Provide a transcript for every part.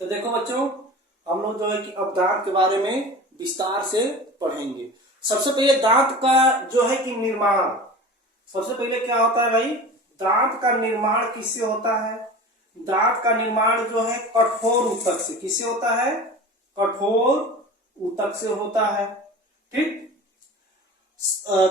तो देखो बच्चों, हम लोग जो है कि अब दांत के बारे में विस्तार से पढ़ेंगे। सबसे पहले दांत का जो है कि निर्माण, सबसे पहले क्या होता है भाई, दांत का निर्माण किससे होता है? दांत का निर्माण जो है कठोर ऊतक से। किससे होता है? कठोर ऊतक से होता है। ठीक,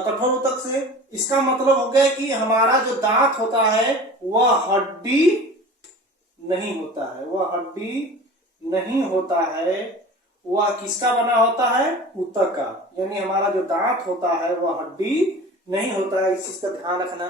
कठोर ऊतक से। इसका मतलब हो गया कि हमारा जो दांत होता है वह हड्डी नहीं होता है, वह हड्डी नहीं होता है, वह किसका बना होता है? ऊतक का। यानी हमारा जो दांत होता है वह हड्डी नहीं होता है, इस चीज का ध्यान रखना।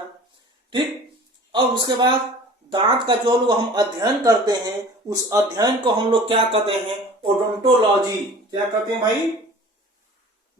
ठीक, और उसके बाद दांत का जो लोग हम अध्ययन करते हैं उस अध्ययन को हम लोग क्या कहते हैं? ओडोंटोलॉजी। क्या कहते हैं भाई?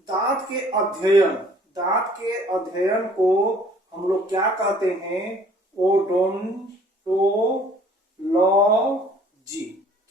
दांत के अध्ययन, दांत के अध्ययन को हम लोग क्या कहते हैं? ओडोंटोलॉजी।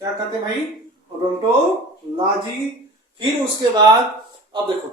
क्या कहते हैं भाई? ओडोंटोलॉजी। फिर उसके बाद अब देखो,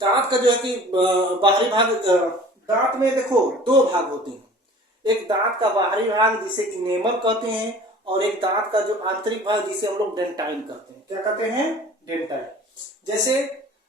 दांत का जो है कि बाहरी भाग, दांत में देखो दो भाग होते हैं। एक दांत का बाहरी भाग जिसे इनेमल कहते हैं, और एक दांत का जो आंतरिक भाग जिसे हम लोग डेंटाइन कहते हैं। क्या कहते हैं? डेंटाइन। जैसे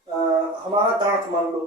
हमारा दांत मान लो,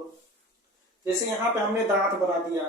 जैसे यहाँ पे हमने दांत बना दिया,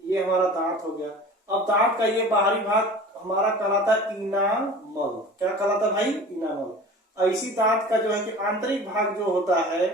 ये हमारा दांत हो गया। अब दांत का ये बाहरी भाग हमारा कहलाता है इनामल। क्या कहलाता है भाई? इनामल। ऐसी दांत का जो है कि आंतरिक भाग जो होता है,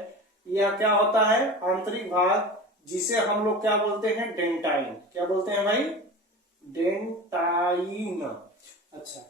यह क्या होता है? आंतरिक भाग, जिसे हम लोग क्या बोलते हैं? डेंटाइन। क्या बोलते हैं भाई? डेंटाइन। अच्छा,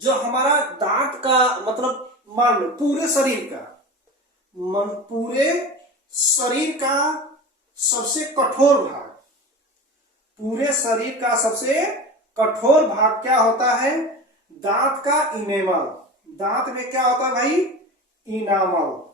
जो हमारा दांत का मतलब मान लो पूरे शरीर का, पूरे शरीर का सबसे कठोर भाग, पूरे शरीर का सबसे कठोर भाग क्या होता है? दांत का इनेमल। दांत में क्या होता है भाई? इनामल।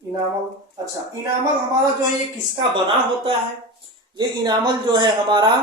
इनामल। अच्छा, इनामल हमारा जो है ये किसका बना होता है? ये इनामल जो है हमारा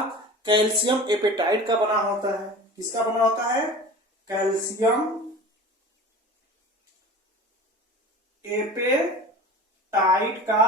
कैल्शियम एपेटाइट का बना होता है। किसका बना होता है? कैल्शियम एपेटाइट का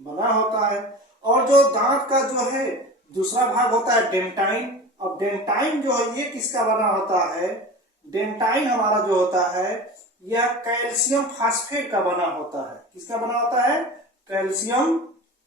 बना होता है। और जो दांत का जो है दूसरा भाग होता है डेंटाइन। अब डेंटाइन जो है ये किसका बना होता है? डेंटाइन हमारा जो होता है यह कैल्शियम फास्फेट का बना होता है। किसका बना होता है? कैल्शियम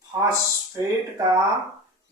फास्फेट का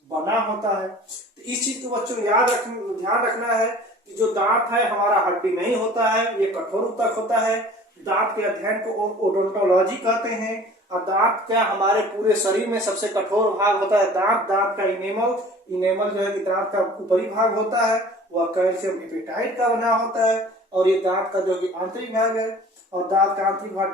बना होता है। तो इस चीज को बच्चों ध्यान रखना है कि जो दांत है हमारा हड्डी नहीं होता है, ये कठोर ऊतक होता है। दांत के अध्ययन को ओडोंटोलॉजी कहते हैं। और दांत क्या हमारे पूरे शरीर में सबसे कठोर भाग होता है? दांत। दांत का इनेमल, इनेमल जो है कि दांत का ऊपरी भाग होता है, वह कैल्शियम एपेटाइट का बना होता है। और ये दांत का जो कि आंतरिक भाग है, और दांत का आंतरिक भाग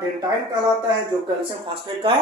डेंटाइन कहलाता है, जो कैल्शियम फास्फेट का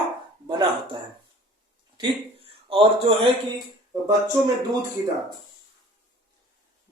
बना होता है। ठीक, और जो है कि बच्चों में दूध की दांत,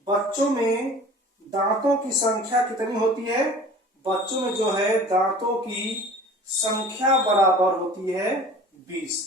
बच्चों में दांतों की संख्या कितनी होती है? बच्चों में जो है दांतों की संख्या बराबर होती है 20।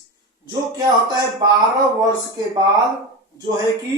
जो क्या होता है 12 वर्ष के बाद जो है कि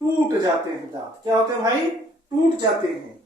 टूट जाते हैं दांत। क्या होते हैं भाई? टूट जाते हैं।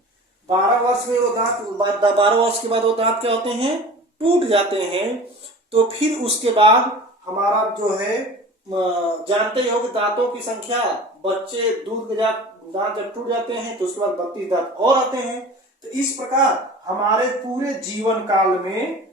12 वर्ष में वो दांत, 12 वर्ष के बाद वो दांत क्या होते हैं? टूट जाते हैं। तो फिर उसके बाद हमारा जो है, जानते ही हो कि दांतों की संख्या, बच्चे दूध के दांत जब टूट जाते हैं तो उसके बाद 32 दांत और आते हैं। तो इस प्रकार हमारे पूरे जीवन काल में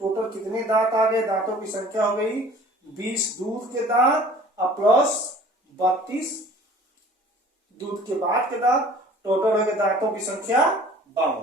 टोटल कितने दांत आ गए? दांतों की संख्या हो गई 20 दूध के दांत और प्लस 32 दूध के बाद के दांत, टोटल हो गए दांतों की संख्या 52।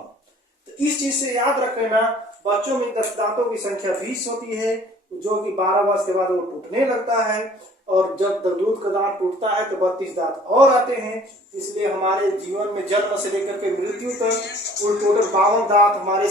तो इस चीज से याद रख लेना, बच्चों में दांतों की संख्या 20 होती है, जो कि 12 वर्ष के बाद वो टूटने लगता है। और जब दूध का दांत टूटता है तो 32 दांत और आते हैं। इसलिए हमारे जीवन में जन्म से लेकर के मृत्यु तक कुल टोटल 52 दांत हमारे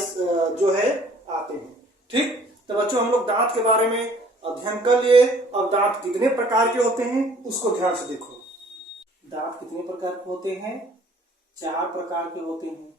जो है आते हैं। ठीक, तो बच्चों हम लोग दांत के बारे में अध्ययन कर लिए। अब दांत कितने प्रकार के होते हैं उसको ध्यान से देखो। दांत कितने प्रकार के होते हैं? 4 प्रकार के होते हैं।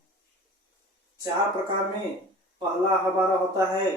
4 प्रकार में पहला हमारा होता है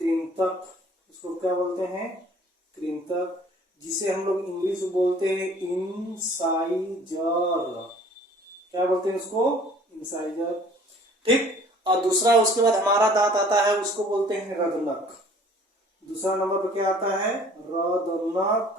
कृंतक। उसको क्या बोलते हैं? कृंतक, जिसे हम लोग इंग्लिश में बोलते हैं इंसाइजर। क्या बोलते हैं उसको? इंसाइजर। ठीक, और दूसरा उसके बाद हमारा दांत आता है, उसको बोलते हैं रदनक। दूसरा नंबर पर क्या आता है? रदनक।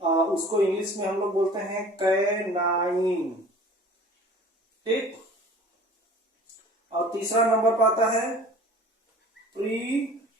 उसको इंग्लिश में हम लोग बोलते हैं कैनाइन। ठीक। और तीसरा नंबर पर आता है प्रीमोलर,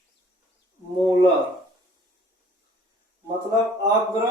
मतलब अग्र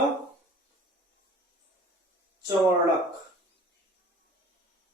चवर्णक,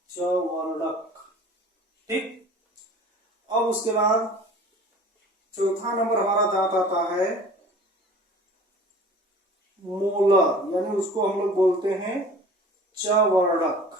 चवर्णक। ठीक। अब उसके बाद चौथा नंबर हमारा दांत आता है मोलर, यानी उसको हम लोग बोलते हैं चवर्णक,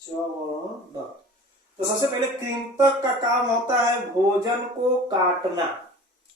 चवर्णक। तो सबसे पहले कृंतक का काम होता है भोजन को काटना।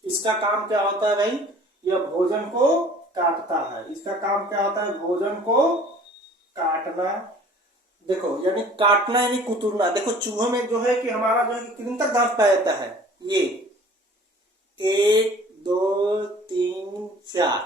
इसका काम क्या होता है भाई? यह भोजन को काटता है। इसका काम क्या होता है? भोजन को काटना। देखो, यानी काटना यानी कुतरना। देखो चूहों में जो है कि हमारा जो है कृंतक दांत पाया जाता है। ये 1 2 3 4,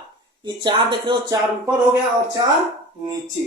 ये 4 देख रहे हो, 4 ऊपर हो गया और 4 नीचे।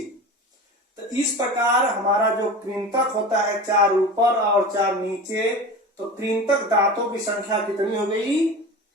तो इस प्रकार हमारा जो कृंतक होता है 4 ऊपर और 4 नीचे। तो कृंतक दांतों की संख्या कितनी हो गई?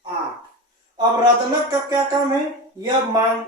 8। अब रदनक का क्या काम है? यह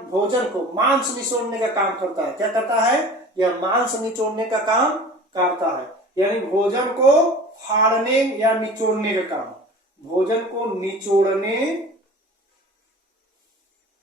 भोजन को मांस निचोड़ने का काम करता है। क्या करता है? यह मांस निचोड़ने का काम करता है, यानी भोजन को फाड़ने या निचोड़ने का काम। भोजन को निचोड़ने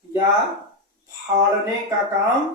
या फाड़ने का काम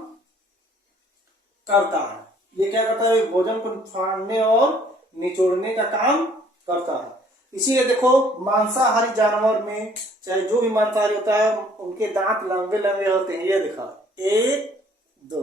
करता है। ये क्या करता है? भोजन को फाड़ने और निचोड़ने का काम करता है। इसीलिए देखो मांसाहारी जानवर में, चाहे जो भी मांसाहारी होता है, उनके दांत लंबे लंबे होते हैं। ये देखा, 1 2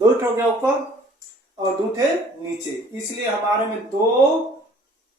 2 हो गया ऊपर और 2 थे नीचे। इसलिए हमारे में 2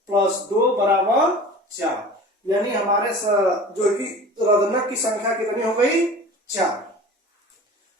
+ 2 = 4, यानी हमारे जो कि रदनक की संख्या कितनी हो गई? 4।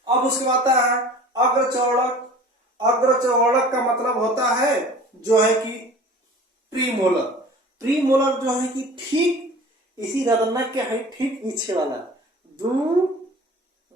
अब उसके बाद आता है अग्रचौड़क। अग्रचौड़क का मतलब होता है जो है कि प्रीमोलर। प्रीमोलर जो है कि ठीक इसी रदनक के है ठीक पीछे वाला, 2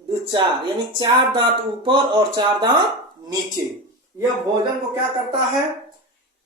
2 4, यानी 4 दांत ऊपर और 4 दांत नीचे। यह भोजन को क्या करता है?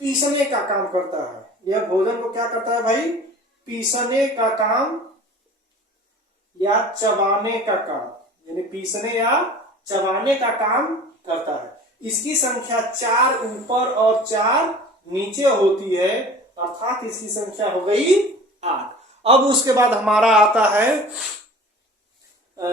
पीसने का काम करता है। यह भोजन को क्या करता है भाई? पीसने का काम या चबाने का काम, यानी पीसने या चबाने का काम करता है। इसकी संख्या 4 ऊपर और 4 नीचे होती है, अर्थात इसकी संख्या हो गई 8। अब उसके बाद हमारा आता है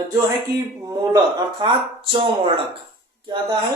जो है कि मोलर अर्थात चौवर्णक। क्या आता है?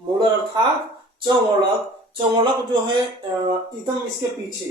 मोलर अर्थात चौवर्णक। चौवर्णक जो है एकदम इसके पीछे,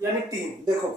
यानी 3। देखो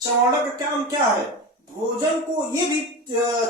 चौवर्णक का काम क्या है? भोजन को ये भी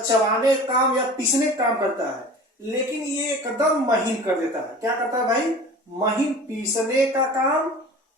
चबाने का काम या पीसने का काम करता है, लेकिन ये एकदम महीन कर देता है। क्या करता है भाई? महीन पीसने का काम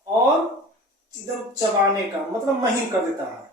और एकदम चबाने का, मतलब महीन कर देता है।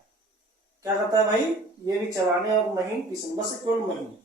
क्या करता है भाई? ये भी चबाने और महीन पीसने, बस केवल महीन।